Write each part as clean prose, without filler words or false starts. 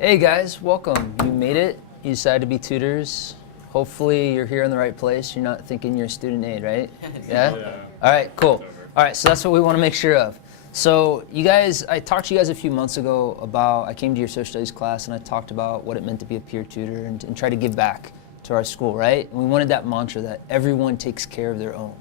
Hey guys, welcome. You made it. You decided to be tutors. Hopefully you're here in the right place. You're not thinking you're student aid, right? Yeah? All right, cool. All right, so that's what we want to make sure of. So you guys, I talked to you guys a few months ago about, I came to your social studies class and I talked about what it meant to be a peer tutor and try to give back to our school, right? And we wanted that mantra that everyone takes care of their own,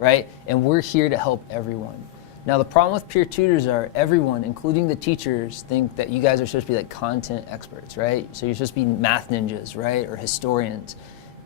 right? And we're here to help everyone. Now the problem with peer tutors are everyone, including the teachers, think that you guys are supposed to be like content experts, right? So you're supposed to be math ninjas, right? Or historians.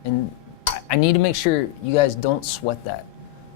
And I need to make sure you guys don't sweat that.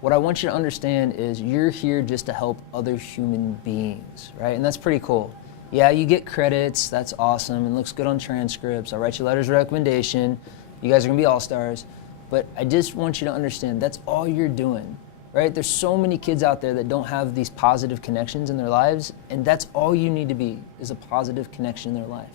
What I want you to understand is you're here just to help other human beings, right? And that's pretty cool. Yeah, you get credits, that's awesome, and looks good on transcripts. I'll write you letters of recommendation. You guys are gonna be all-stars. But I just want you to understand that's all you're doing. Right? There's so many kids out there that don't have these positive connections in their lives, and that's all you need to be, is a positive connection in their life.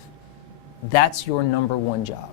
That's your number one job.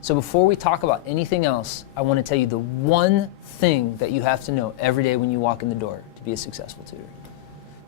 So before we talk about anything else, I want to tell you the one thing that you have to know every day when you walk in the door to be a successful tutor.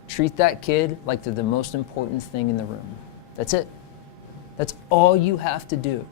Treat that kid like they're the most important thing in the room. That's it. That's all you have to do,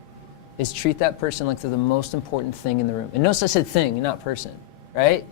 is treat that person like they're the most important thing in the room. And notice I said thing, not person, right?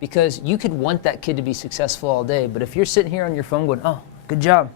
Because you could want that kid to be successful all day, but if you're sitting here on your phone going, oh, good job.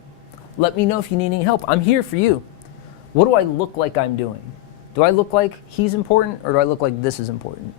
Let me know if you need any help. I'm here for you. What do I look like I'm doing? Do I look like he's important, or do I look like this is important?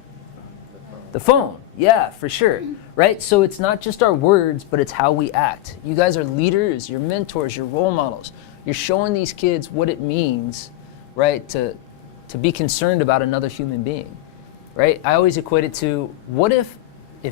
The phone, yeah, for sure, right? So it's not just our words, but it's how we act. You guys are leaders, you're mentors, you're role models. You're showing these kids what it means, right, to be concerned about another human being, right? I always equate it to, what if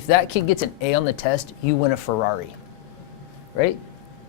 that kid gets an A on the test, you win a Ferrari, right?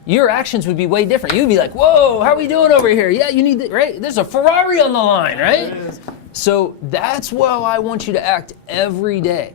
Your actions would be way different. You'd be like, whoa, how are we doing over here? Yeah, you need, right? There's a Ferrari on the line, right? So that's how I want you to act every day.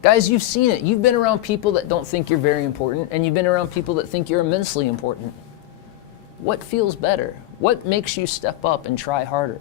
Guys, you've seen it. You've been around people that don't think you're very important, and you've been around people that think you're immensely important. What feels better? What makes you step up and try harder?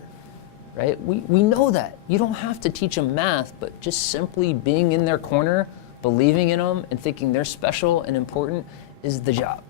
Right? We know that. You don't have to teach them math, but just simply being in their corner, believing in them, and thinking they're special and important is the job.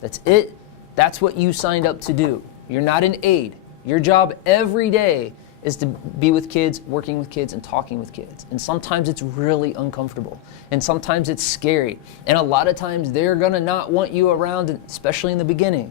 That's it. That's what you signed up to do. You're not an aide. Your job every day is to be with kids, working with kids, and talking with kids. And sometimes it's really uncomfortable. And sometimes it's scary. And a lot of times they're gonna not want you around, especially in the beginning.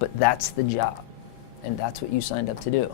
But that's the job. And that's what you signed up to do.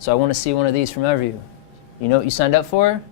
So I want to see one of these from every you. You know what you signed up for?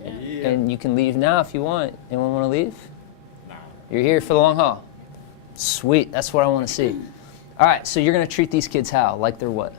Yeah. And you can leave now if you want. Anyone want to leave? No. You're here for the long haul. Sweet, that's what I want to see. All right, so you're going to treat these kids how? Like they're what?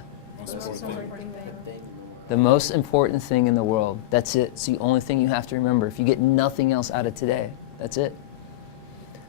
The most important thing in the world. That's it. It's the only thing you have to remember. If you get nothing else out of today, that's it.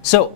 So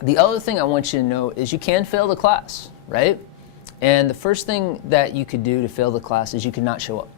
the other thing I want you to know is you can fail the class, right? And the first thing that you could do to fail the class is you could not show up.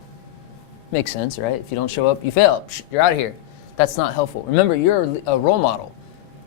Makes sense, right? If you don't show up, you fail. You're out of here. That's not helpful. Remember, you're a role model,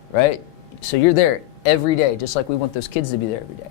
right? So you're there every day, just like we want those kids to be there every day.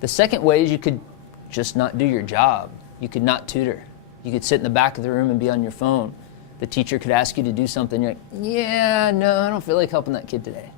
The second way is you could just not do your job. You could not tutor. You could sit in the back of the room and be on your phone. The teacher could ask you to do something. You're like, yeah, no, I don't feel like helping that kid today.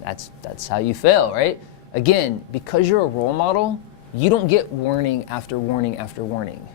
That's how you fail, right? Again, because you're a role model, you don't get warning after warning after warning.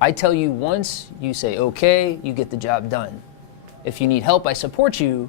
I tell you once, you say, okay, you get the job done. If you need help, I support you,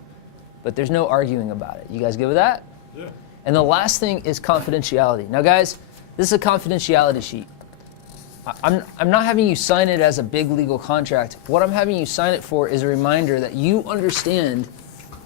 but there's no arguing about it. You guys good with that? Yeah. And the last thing is confidentiality. Now guys, this is a confidentiality sheet. I'm not having you sign it as a big legal contract. What I'm having you sign it for is a reminder that you understand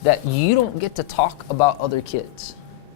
that you don't get to talk about other kids.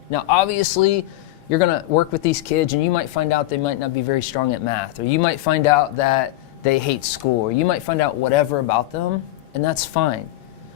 Now, obviously, you're going to work with these kids, and you might find out they might not be very strong at math, or you might find out that they hate school, or you might find out whatever about them, and that's fine.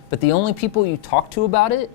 But the only people you talk to about it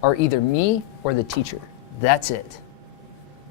are either me or the teacher. That's it.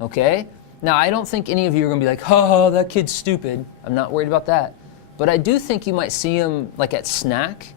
Okay? Now, I don't think any of you are going to be like, oh, that kid's stupid. I'm not worried about that. But I do think you might see him like at snack,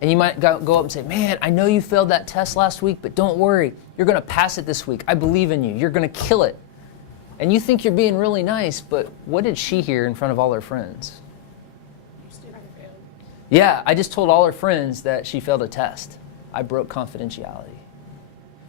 and you might go up and say, man, I know you failed that test last week, but don't worry. You're going to pass it this week. I believe in you. You're going to kill it. And you think you're being really nice, but what did she hear in front of all her friends? Yeah, I just told all her friends that she failed a test. I broke confidentiality.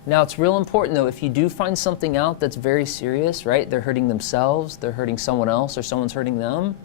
Now, it's real important, though, if you do find something out that's very serious, right? They're hurting themselves, they're hurting someone else, or someone's hurting them,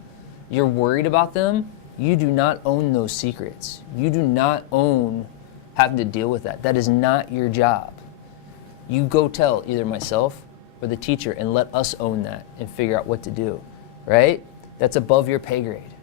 you're worried about them, you do not own those secrets. You do not own having to deal with that. That is not your job. You go tell either myself or the teacher and let us own that and figure out what to do, right? That's above your pay grade.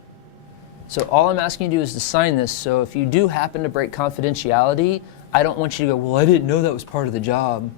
So all I'm asking you to do is to sign this, so if you do happen to break confidentiality, I don't want you to go, well, I didn't know that was part of the job,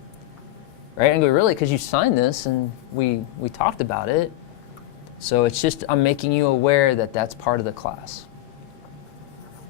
right? And go, really, because you signed this and we talked about it. So it's just, I'm making you aware that that's part of the class.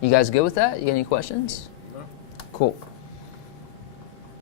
You guys good with that? You got any questions? No. Cool.